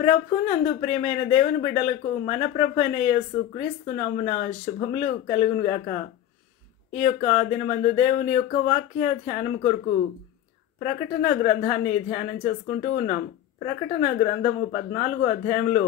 ప్రభునందు ప్రియమైన దేవుని బిడ్డలకు మన ప్రభు అయిన యేసు క్రీస్తు నామమున శుభములు కలుగునుగాక. ఈ యొక్క దినమందు దేవుని యొక్క వాక్య ధ్యానం కొరకు ప్రకటన గ్రంథాన్ని ధ్యానం చేసుకుంటూ ఉన్నాం. ప్రకటన గ్రంథము 14వ అధ్యాయంలో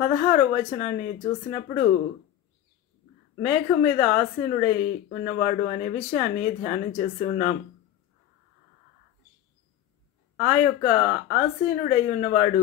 16వ వచనాన్ని చూసినప్పుడు మేఘం మీద ఆసీనుడై ఉన్నవాడు అనే విషయాన్ని ధ్యానం చేసి ఉన్నాం. ఆ యొక్క ఆసీనుడై ఉన్నవాడు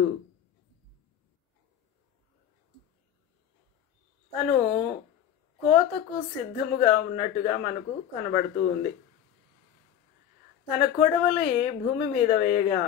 తను కోతకు సిద్ధముగా ఉన్నట్టుగా మనకు కనబడుతూ ఉంది. తన కొడవలి భూమి మీద వేయగా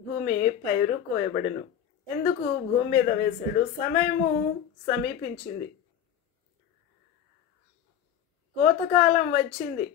భూమి పైరు కోయబడెను. ఎందుకు భూమి మీద వేశాడు? సమయము సమీపించింది, కోతకాలం వచ్చింది.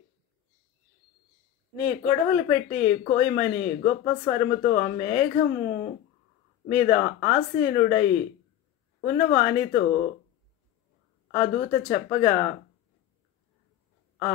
నీ కొడవలు పెట్టి కోయమని గొప్ప స్వరముతో ఆ మేఘము మీద ఆసీనుడై ఉన్నవానితో ఆ దూత చెప్పగా, ఆ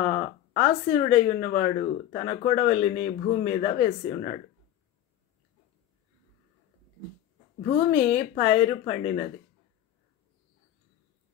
ఆసీనుడై ఉన్నవాడు తన కొడవలిని భూమి మీద వేసి ఉన్నాడు. భూమి పైరు పండినది.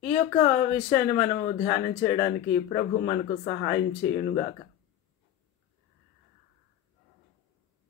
ఈ యొక్క విషయాన్ని మనము ధ్యానం చేయడానికి ప్రభు మనకు సహాయం చేయునుగాక.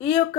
ఈ యొక్క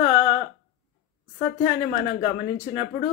సత్యాన్ని మనం గమనించినప్పుడు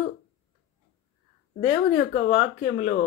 దేవుని యొక్క వాక్యములో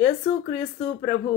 యేసుక్రీస్తు ప్రభు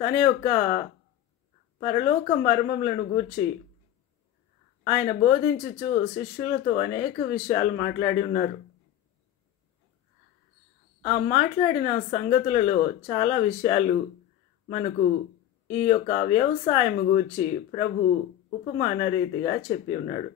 తన యొక్క పరలోక మర్మములను గూర్చి ఆయన బోధించుచు శిష్యులతో అనేక విషయాలు మాట్లాడి ఉన్నారు. ఆ మాట్లాడిన సంగతులలో చాలా విషయాలు మనకు ఈ యొక్క వ్యవసాయం గూర్చి ప్రభు ఉపమాన రీతిగా చెప్పి ఉన్నాడు.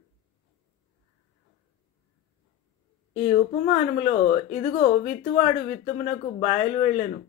ఈ ఉపమానములో ఇదిగో విత్తువాడు విత్తుమునకు బయలు వెళ్ళెను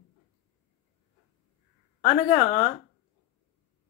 అనగా,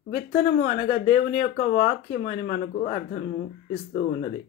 విత్తనము అనగా దేవుని యొక్క వాక్యము అని మనకు అర్థము ఇస్తూ ఉన్నది.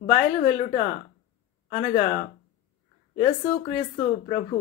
బయలు వెళ్ళుట అనగా యేసుక్రీస్తు ప్రభు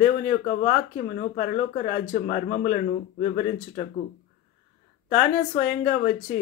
దేవుని యొక్క వాక్యమును, పరలోక రాజ్య మర్మములను వివరించుటకు తానే స్వయంగా వచ్చి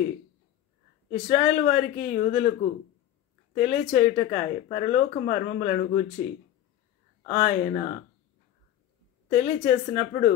ఇశ్రాయేలు వారికి, యూదులకు తెలియచేయుటకాయ పరలోక మర్మములను గూర్చి ఆయన తెలియచేసినప్పుడు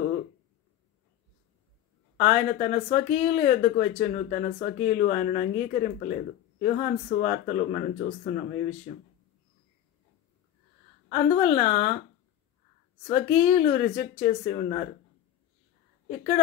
ఆయన తన స్వకీయుల యొద్దకు వచ్చెను. తన స్వకీయులు ఆయనను అంగీకరింపలేదు. యోహాను సువార్తలో మనం చూస్తున్నాం ఈ విషయం. అందువలన స్వకీయులు రిజెక్ట్ చేసి ఉన్నారు. ఇక్కడ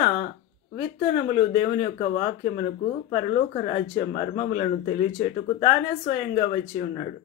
విత్తనములు దేవుని యొక్క వాక్యమునకు, పరలోక రాజ్య మర్మములను తెలియచేటుకు తానే స్వయంగా వచ్చి ఉన్నాడు.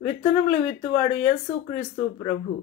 విత్తనములు విత్తువాడు యేసుక్రీస్తు ప్రభు.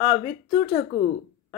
ఆ విత్తుటకు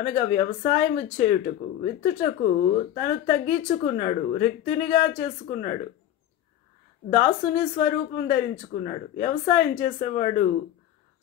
అనగా వ్యవసాయము చేయుటకు, విత్తుటకు తను తగ్గించుకున్నాడు, రిక్తునిగా చేసుకున్నాడు, దాసుని స్వరూపం ధరించుకున్నాడు. వ్యవసాయం చేసేవాడు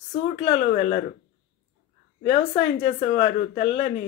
సూట్లలో వెళ్ళరు. వ్యవసాయం చేసేవారు తెల్లని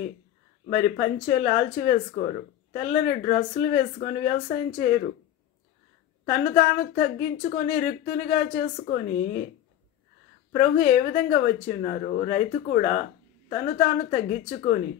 పంచెలు ఆల్చివేసుకోరు, తెల్లని డ్రెస్సులు వేసుకొని వ్యవసాయం చేయరు. తను తాను తగ్గించుకొని రిక్తునిగా చేసుకొని ప్రభు ఏ విధంగా వచ్చి ఉన్నారో రైతు కూడా తను తాను తగ్గించుకొని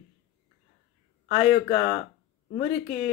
ఆ యొక్క మురికి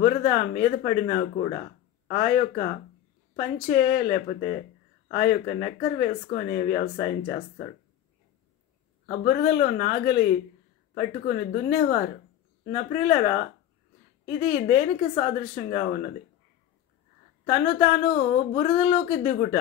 బురద మీద పడినా కూడా ఆ యొక్క పంచే లేకపోతే ఆ యొక్క నెక్కర్ వేసుకొని వ్యవసాయం చేస్తాడు. ఆ బురదలో నాగలి పట్టుకొని దున్నేవారు. నా ప్రియులారా, ఇది దేనికి సాదృశ్యంగా ఉన్నది? తను తాను బురదలోకి దిగుట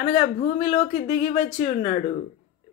అనగా భూమిలోకి దిగి వచ్చి ఉన్నాడు.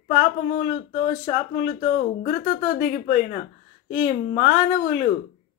పాపములతో, శాపములతో, ఉగ్రతతో దిగిపోయిన ఈ మానవులు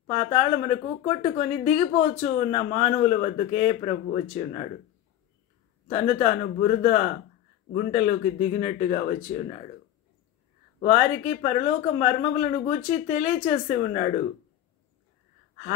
పాతాళమునకు కొట్టుకొని దిగిపోవచ్చు ఉన్న మానవుల వద్దకే ప్రభు వచ్చి ఉన్నాడు. తను తాను బురద గుంటలోకి దిగినట్టుగా వచ్చి ఉన్నాడు. వారికి పరలోక మర్మములను గూర్చి తెలియచేసి ఉన్నాడు.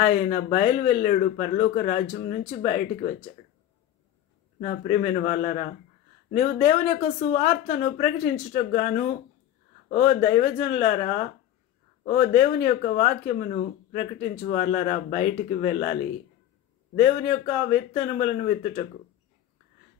ఆయన బయలు వెళ్ళాడు, పరలోక రాజ్యం నుంచి బయటికి వచ్చాడు. నా ప్రియమైన వాళ్ళరా, నీవు దేవుని యొక్క సువార్తను ప్రకటించుటకు గాను, ఓ దైవజనులారా, ఓ దేవుని యొక్క వాక్యమును ప్రకటించు వాళ్ళారా బయటికి వెళ్ళాలి, దేవుని యొక్క విత్తనములను విత్తుటకు.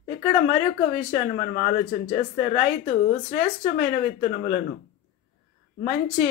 ఇక్కడ మరొక విషయాన్ని మనం ఆలోచన చేస్తే, రైతు శ్రేష్టమైన విత్తనములను, మంచి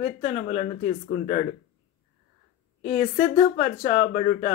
విత్తనములను తీసుకుంటాడు. ఈ సిద్ధపరచబడుట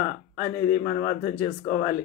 అనేది మనం అర్థం చేసుకోవాలి.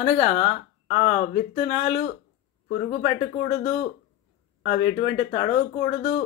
అనగా ఆ విత్తనాలు పురుగు పట్టకూడదు, అవి ఎటువంటి తడవకూడదు,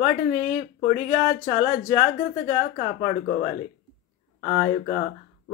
వాటిని పొడిగా చాలా జాగ్రత్తగా కాపాడుకోవాలి. ఆ యొక్క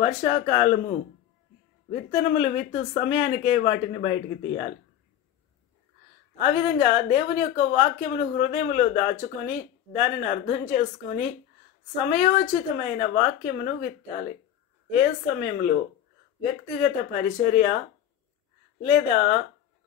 వర్షాకాలము విత్తనములు విత్తు సమయానికే వాటిని బయటికి తీయాలి. ఆ విధంగా దేవుని యొక్క వాక్యమును హృదయములో దాచుకొని దానిని అర్థం చేసుకొని సమయోచితమైన వాక్యమును విత్తాలి. ఏ సమయంలో వ్యక్తిగత పరిచర్య లేదా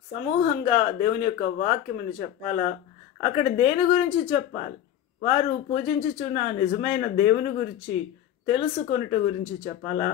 సమూహంగా దేవుని యొక్క వాక్యమును చెప్పాలా, అక్కడ దేని గురించి చెప్పాలి, వారు పూజించుచున్న నిజమైన దేవుని గురించి తెలుసుకొనుట గురించి చెప్పాలా,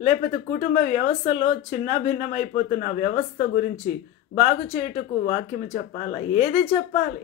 లేకపోతే కుటుంబ వ్యవస్థలో చిన్న భిన్నమైపోతున్న వ్యవస్థ గురించి బాగు చేయుటకు వాక్యము చెప్పాలా, ఏది చెప్పాలి?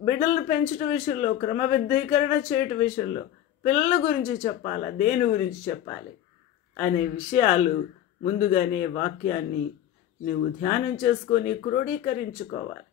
బిడ్డలను పెంచుట విషయంలో, క్రమబద్ధీకరణ చేయుట విషయంలో, పిల్లల గురించి చెప్పాలా, దేని గురించి చెప్పాలి అనే విషయాలు ముందుగానే వాక్యాన్ని నువ్వు ధ్యానం చేసుకొని క్రోడీకరించుకోవాలి.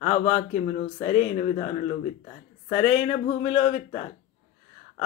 ఆ వాక్యమును సరైన విధానంలో విత్తాలి, సరైన భూమిలో విత్తాలి.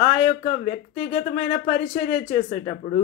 ఆ యొక్క వ్యక్తిగతమైన పరిచర్య చేసేటప్పుడు,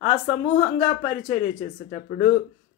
ఆ సమూహంగా పరిచర్య చేసేటప్పుడు,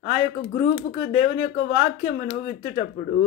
ఆ యొక్క గ్రూపుకు దేవుని యొక్క వాక్యమును విత్తుటప్పుడు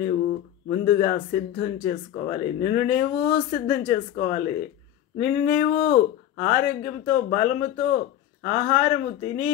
నీవు ముందుగా సిద్ధం చేసుకోవాలి. నిన్ను నీవు సిద్ధం చేసుకోవాలి. నిన్ను నీవు ఆరోగ్యంతో బలముతో ఆహారము తిని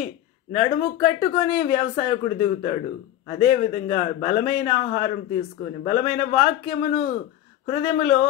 నడుము కట్టుకొని వ్యవసాయకుడు దిగుతాడు. అదేవిధంగా బలమైన ఆహారం తీసుకొని బలమైన వాక్యమును హృదయములో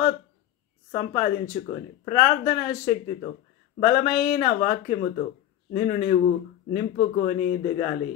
సంపాదించుకొని ప్రార్థనా శక్తితో బలమైన వాక్యముతో నిన్ను నీవు నింపుకొని దిగాలి.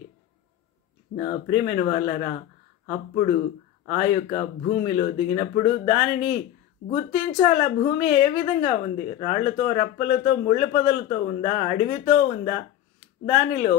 నా ప్రియమైన వాళ్ళరా, అప్పుడు ఆ యొక్క భూమిలో దిగినప్పుడు దానిని గుర్తించాల. భూమి ఏ విధంగా ఉంది? రాళ్లతో, రప్పలతో, ముళ్ళ పొదలతో ఉందా? అడవితో ఉందా? దానిలో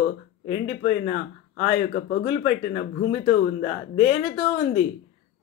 ఎండిపోయిన ఆ యొక్క పగులు పట్టిన భూమితో ఉందా? దేనితో ఉంది?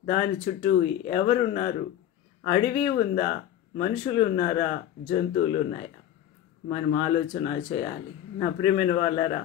దాని చుట్టూ ఎవరున్నారు? అడవి ఉందా? మనుషులు ఉన్నారా? జంతువులు ఉన్నాయా? మనం ఆలోచన చేయాలి. నా ప్రియమైన వాళ్ళరా,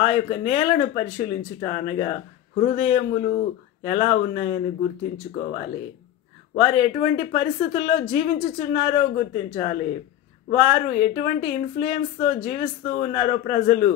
ఆ యొక్క నేలను పరిశీలించుట అనగా హృదయములు ఎలా ఉన్నాయని గుర్తించుకోవాలి. వారు ఎటువంటి పరిస్థితుల్లో జీవించుచున్నారో గుర్తించాలి. వారు ఎటువంటి ఇన్ఫ్లుయెన్స్తో జీవిస్తూ ఉన్నారో ప్రజలు,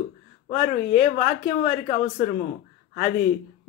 వారు ఏ వాక్యం వారికి అవసరమో అది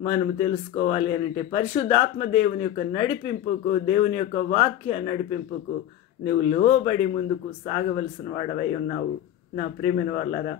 మనం తెలుసుకోవాలి. అంటే పరిశుద్ధాత్మ దేవుని యొక్క నడిపింపుకు, దేవుని యొక్క వాక్య నడిపింపుకు నువ్వు లోబడి ముందుకు సాగవలసిన వాడవై ఉన్నావు. నా ప్రియమైన వాళ్ళరా,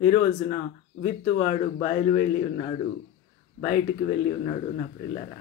ఈరోజున విత్తువాడు బయటికి వెళ్ళి ఉన్నాడు. నా ప్రియులరా,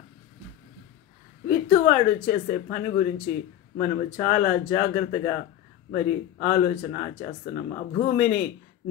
విత్తువాడు చేసే పని గురించి మనము చాలా జాగ్రత్తగా ఆలోచన చేస్తున్నాము. ఆ భూమిని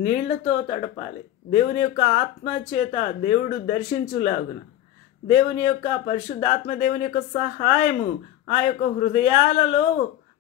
నీళ్లతో తడపాలి. దేవుని యొక్క ఆత్మ చేత దేవుడు దర్శించులాగున, దేవుని యొక్క పరిశుద్ధాత్మ దేవుని యొక్క సహాయము ఆ యొక్క హృదయాలలో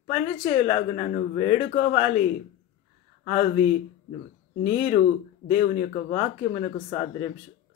పనిచేయులాగున నువ్వు వేడుకోవాలి. అవి నీరు దేవుని యొక్క వాక్యమునకు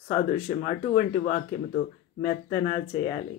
సాదృశ్యం. అటువంటి వాక్యముతో మెత్తన చేయాలి.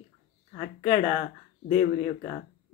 అక్కడ దేవుని యొక్క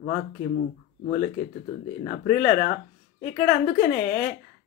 వాక్యము మొలకెత్తుతుంది. నా ప్రియులరా, ఇక్కడ అందుకనే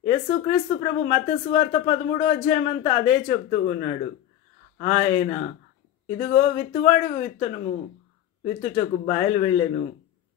యేసుక్రీస్తు ప్రభు మత్తయి సువార్త 13వ అధ్యాయం అంతా అదే చెప్తూ ఉన్నాడు. ఆయన ఇదిగో విత్తువాడు విత్తనము విత్తుటకు బయలు వెళ్ళెను.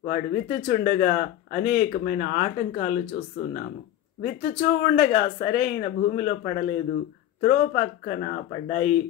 వాడు విత్తుచుండగా అనేకమైన ఆటంకాలు చూస్తున్నాము. విత్తుచూ ఉండగా సరైన భూమిలో పడలేదు, త్రోవ పక్కన పడ్డాయి.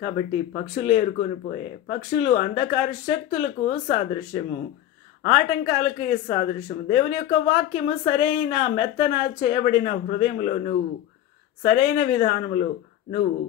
కాబట్టి పక్షులు ఏరుకొని పోయాయి. పక్షులు అంధకార శక్తులకు సాదృశ్యము, ఆటంకాలకి సాదృశ్యము. దేవుని యొక్క వాక్యము సరైన మెత్తన చేయబడిన హృదయంలో నువ్వు సరైన విధానంలో నువ్వు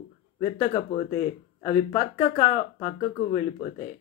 విత్తకపోతే అవి పక్కకు వెళ్ళిపోతాయి.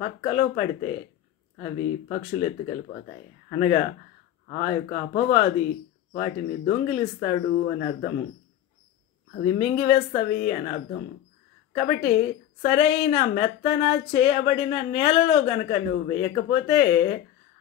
పక్కలో పడితే అవి పక్షులు ఎత్తుకెళ్ళిపోతాయి. అనగా ఆ యొక్క అపవాది వాటిని దొంగిలిస్తాడు అని అర్థము, అవి మింగివేస్తవి అని అర్థము. కాబట్టి సరైన మెత్తన చేయబడిన నేలలో గనక నువ్వు వేయకపోతే,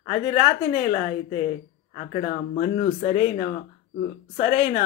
అది రాతి నేల అయితే అక్కడ మన్ను సరైన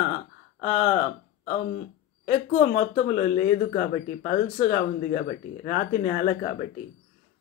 ఎక్కువ మొత్తంలో లేదు కాబట్టి, పల్చగా ఉంది కాబట్టి, రాతి నేల కాబట్టి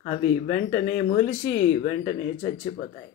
అవి వెంటనే మొలిచి వెంటనే చచ్చిపోతాయి.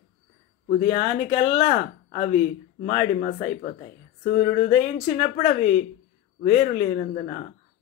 ఉదయానికల్లా అవి మాడి మసైపోతాయి. సూర్యుడు ఉదయించినప్పుడు అవి వేరు లేనందున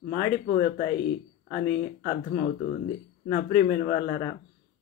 మాడిపోతాయి అని అర్థమవుతుంది. నా ప్రియమైన వాళ్ళారా,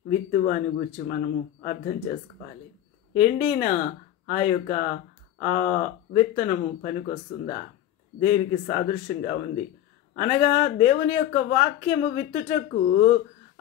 విత్తువాని గురించి మనము అర్థం చేసుకోవాలి. ఎండిన ఆ యొక్క ఆ విత్తనము పనికొస్తుందా? దేనికి సాదృశ్యంగా ఉంది అనగా దేవుని యొక్క వాక్యము విత్తుటకు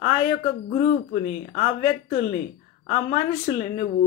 ఆ యొక్క గ్రూపుని, ఆ వ్యక్తుల్ని, ఆ మనుషుల్ని నువ్వు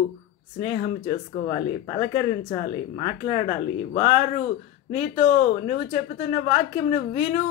స్నేహం చేసుకోవాలి, పలకరించాలి, మాట్లాడాలి. వారు నీతో నువ్వు చెబుతున్న వాక్యంను విను.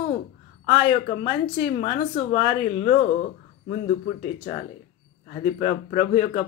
ఆ యొక్క మంచి మనసు వారిలో ముందు పుట్టించాలి. అది ప్రభు యొక్క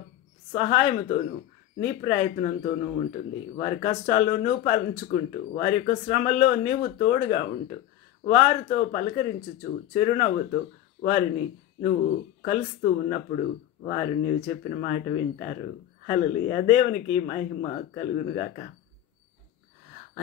సహాయంతోనూ నీ ప్రయత్నంతోనూ ఉంటుంది. వారి కష్టాల్లో నువ్వు పంచుకుంటూ, వారి యొక్క శ్రమల్లో నీవు తోడుగా ఉంటూ, వారితో పలకరించుచు చిరునవ్వుతో వారిని నువ్వు కలుస్తూ ఉన్నప్పుడు వారు నీవు చెప్పిన మాట వింటారు. హల్లెలూయా. దేవునికి మహిమ కలుగునుగాక.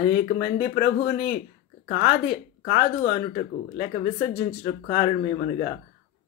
అనేక మంది ప్రభువుని కాదు అనుటకు లేక విసర్జించుటకు కారణమేమనగా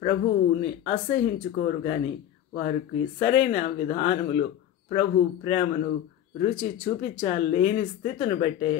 ప్రభువుని అసహించుకోరు, కానీ వారికి సరైన విధానములో ప్రభు ప్రేమను రుచి చూపించలేని స్థితిని బట్టే,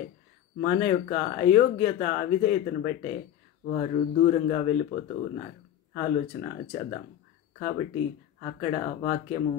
మన యొక్క అయోగ్యత అవిధేయతను బట్టే వారు దూరంగా వెళ్ళిపోతూ ఉన్నారు. ఆలోచన చేద్దాము. కాబట్టి అక్కడ వాక్యము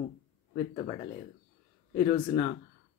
విత్తబడలేదు. ఈ రోజున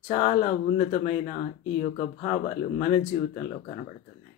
చాలా ఉన్నతమైన ఈ యొక్క భావాలు మన జీవితంలో కనబడుతున్నాయి.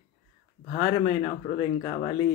భారమైన హృదయం కావాలి,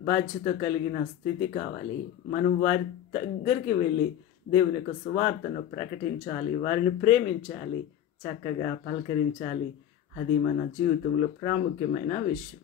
బాధ్యత కలిగిన స్థితి కావాలి. మనం వారి దగ్గరికి వెళ్ళి దేవుని యొక్క సువార్తను ప్రకటించాలి, వారిని ప్రేమించాలి, చక్కగా పలకరించాలి. అది మన జీవితంలో ప్రాముఖ్యమైన విషయం.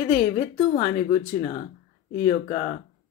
ఇది విత్తువాని గుర్చిన ఈ యొక్క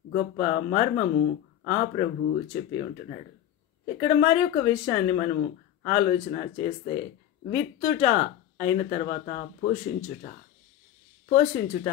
గొప్ప మర్మము ఆ ప్రభువు చెప్పి ఉంటున్నాడు. ఇక్కడ మరి ఒక విషయాన్ని మనము ఆలోచన చేస్తే, విత్తుట అయిన తర్వాత పోషించుట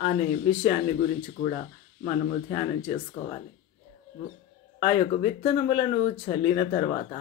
అనే విషయాన్ని గురించి కూడా మనము ధ్యానం చేసుకోవాలి. ఆ యొక్క విత్తనములను చల్లిన తర్వాత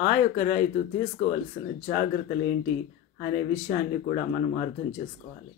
ఆ యొక్క రైతు తీసుకోవాల్సిన జాగ్రత్తలు ఏంటి అనే విషయాన్ని కూడా మనం అర్థం చేసుకోవాలి.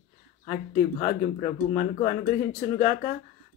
అట్టి భాగ్యం ప్రభు మనకు అనుగ్రహించునుగాక.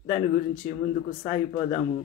దాని గురించి ముందుకు సాగిపోదాము,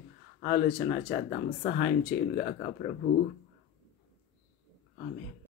ఆలోచన చేద్దాము. సహాయం చేయునుగాక ప్రభు. ఆమేన్.